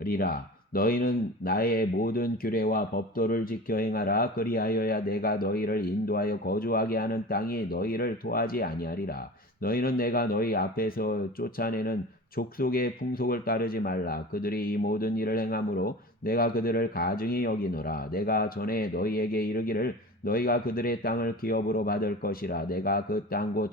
리라. 너희는 나의 모든 규례와 법도를 지켜 행하라. 그리하여야 내가 너희를 인도하여 거주하게 하는 땅이 너희를 토하지 아니하리라. 너희는 내가 너희 앞에서 쫓아내는 족속의 풍속을 따르지 말라. 그들이 이 모든 일을 행함으로 내가 그들을 가증히 여기노라. 내가 전에 너희에게 이르기를 너희가 그들의 땅을 기업으로 받을 것이라. 내가 그 땅 곧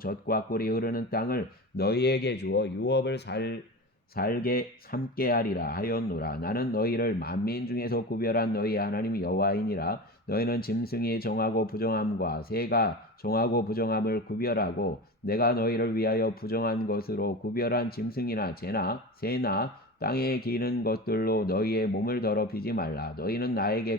젖과 꿀이 흐르는 땅을 너희에게 주어 유업을 살게 삼게 하리라 하였노라. 나는 너희를 만민 중에서 구별한 너희 하나님 여호와이니라. 너희는 짐승이 정하고 부정함과 새가 정하고 부정함을 구별하고 내가 너희를 위하여 부정한 것으로 구별한 짐승이나 새나 땅에 기는 것들로 너희의 몸을 더럽히지 말라. 너희는 나에게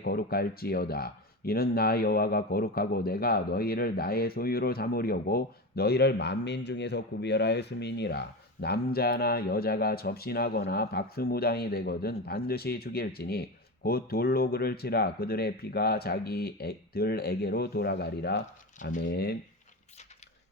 거룩할지어다. 이는 나 여호와가 거룩하고 내가 너희를 나의 소유로 삼으려고 너희를 만민 중에서 구별하였음이니라. 남자나 여자가 접신하거나 박수무당이 되거든 반드시 죽일지니 곧 돌로 그를 치라. 그들의 피가 자기들에게로 돌아가리라. 아멘.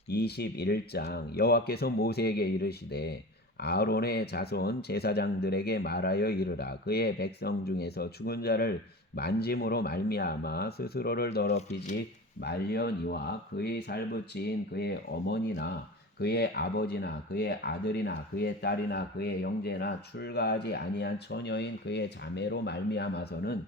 21장 여호와께서 모세에게 이르시되 아론의 자손 제사장들에게 말하여 이르라. 그의 백성 중에서 죽은 자를 만짐으로 말미암아 스스로를 더럽히지 말려니와 그의 살부치인 그의 어머니나 그의 아버지나 그의 아들이나 그의 딸이나 그의 형제나 출가하지 아니한 처녀인 그의 자매로 말미암아서는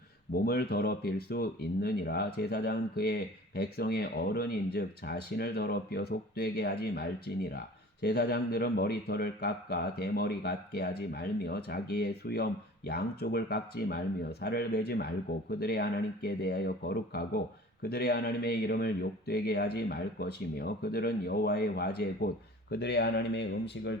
몸을 더럽힐 수 있느니라. 제사장은 그의 백성의 어른인즉 자신을 더럽혀 속되게 하지 말지니라. 제사장들은 머리털을 깎아 대머리 같게 하지 말며 자기의 수염 양쪽을 깎지 말며 살을 베지 말고 그들의 하나님께 대하여 거룩하고 그들의 하나님의 이름을 욕되게 하지 말 것이며 그들은 여호와의 화제 곧 그들의 하나님의 음식을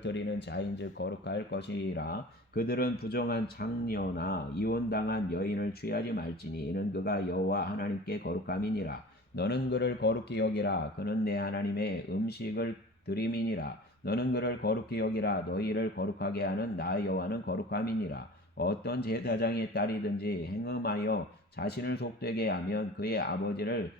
드리는 자인즉 거룩할 것이라. 그들은 부정한 창녀나 이혼당한 여인을 취하지 말지니 이는 그가 여호와 하나님께 거룩함이니라. 너는 그를 거룩히 여기라. 그는 내 하나님의 음식을 드림이니라. 너는 그를 거룩히 여기라. 너희를 거룩하게 하는 나 여호와는 거룩함이니라. 어떤 제사장의 딸이든지 행음하여 자신을 속되게 하면 그의 아버지를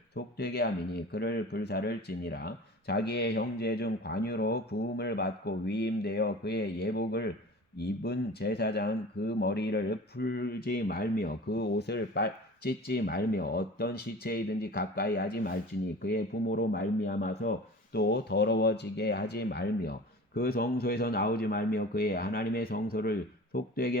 속되게 함이니 그를 불사를 지니라. 자기의 형제 중 관유로 부음을 받고 위임되어 그의 예복을 입은 제사장은 그 머리를 풀지 말며 그 옷을 찢지 말며 어떤 시체이든지 가까이 하지 말지니 그의 부모로 말미암아서 또 더러워지게 하지 말며 그 성소에서 나오지 말며 그의 하나님의 성소를 속되게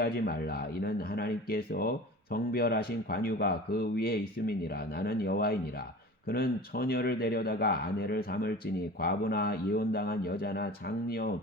하지 말라. 이는 하나님께서 성별하신 관유가 그 위에 있음이니라. 나는 여호와이니라. 그는 처녀를 데려다가 아내를 삼을지니 과부나 이혼당한 여자나 장녀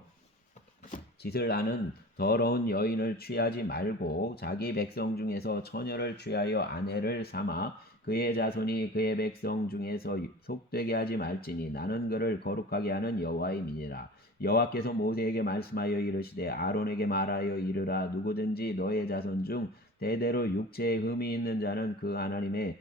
짓을 하는 더러운 여인을 취하지 말고 자기 백성 중에서 처녀를 취하여 아내를 삼아 그의 자손이 그의 백성 중에서 속되게 하지 말지니 나는 그를 거룩하게 하는 여호와임이니라. 여호와께서 모세에게 말씀하여 이르시되 아론에게 말하여 이르라. 누구든지 너의 자손 중 대대로 육체에 흠이 있는 자는 그 하나님의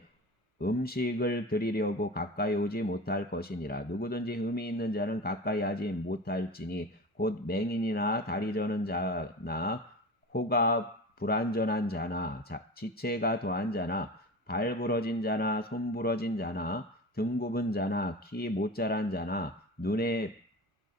음식을 드리려고 가까이 오지 못할 것이니라. 누구든지 흠이 있는 자는 가까이 하지 못할지니 곧 맹인이나 다리 저는 자나 코가 불완전한 자나 지체가 더한 자나 발 부러진 자나 손 부러진 자나 등 굽은 자나 키 못 자란 자나 눈에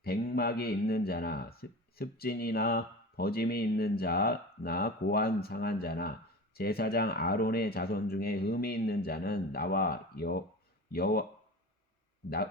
백막이 있는 자나 습진이나 버짐이 있는 자나 고안 상한 자나 제사장 아론의 자손 중에 흠이 있는 자는 나와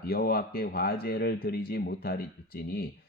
여호와께 화제를 드리지 못할지니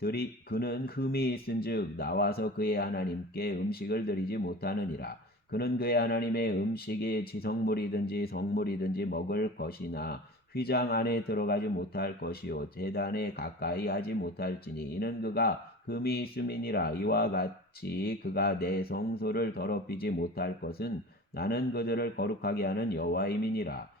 그는 흠이 있은즉 나와서 그의 하나님께 음식을 드리지 못하느니라. 그는 그의 하나님의 음식이 지성물이든지 성물이든지 먹을 것이나 휘장 안에 들어가지 못할 것이요 제단에 가까이 하지 못할지니 이는 그가 흠이 있음이니라. 이와 같이 그가 내 성소를 더럽히지 못할 것은 나는 그들을 거룩하게 하는 여호와임이니라.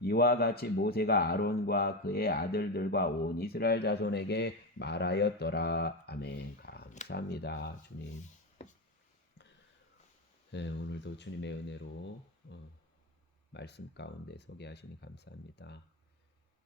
이와 같이 모세가 아론과 그의 아들들과 온 이스라엘 자손에게 말하였더라. 아멘. 감사합니다. 주님. 네, 오늘도 주님의 은혜로 말씀 가운데 서게 하시니 감사합니다.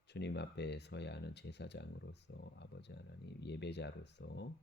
주님 앞에 서야 하는 제사장으로서 아버지 하나님 예배자로서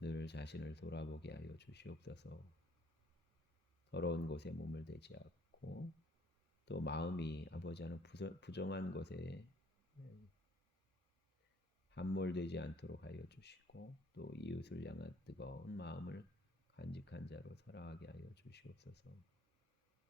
늘 자신을 돌아보게 하여 주시옵소서. 더러운 곳에 몸을 대지 않고 또 마음이 아버지 하나님 부정한 것에 함몰되지 않도록 하여 주시고 또 이웃을 향한 뜨거운 마음을 간직한 자로 살아가게 하여 주시옵소서.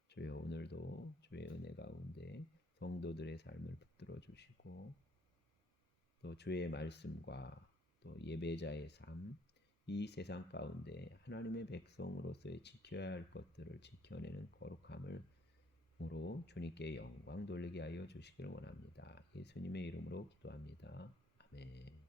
주여 오늘도 주의 은혜 가운데 성도들의 삶을 붙들어 주시고 또 주의 말씀과 또 예배자의 삶, 이 세상 가운데 하나님의 백성으로서의 지켜야 할 것들을 지켜내는 거룩함으로 주님께 영광 돌리게 하여 주시기를 원합니다. 예수님의 이름으로 기도합니다. 아멘.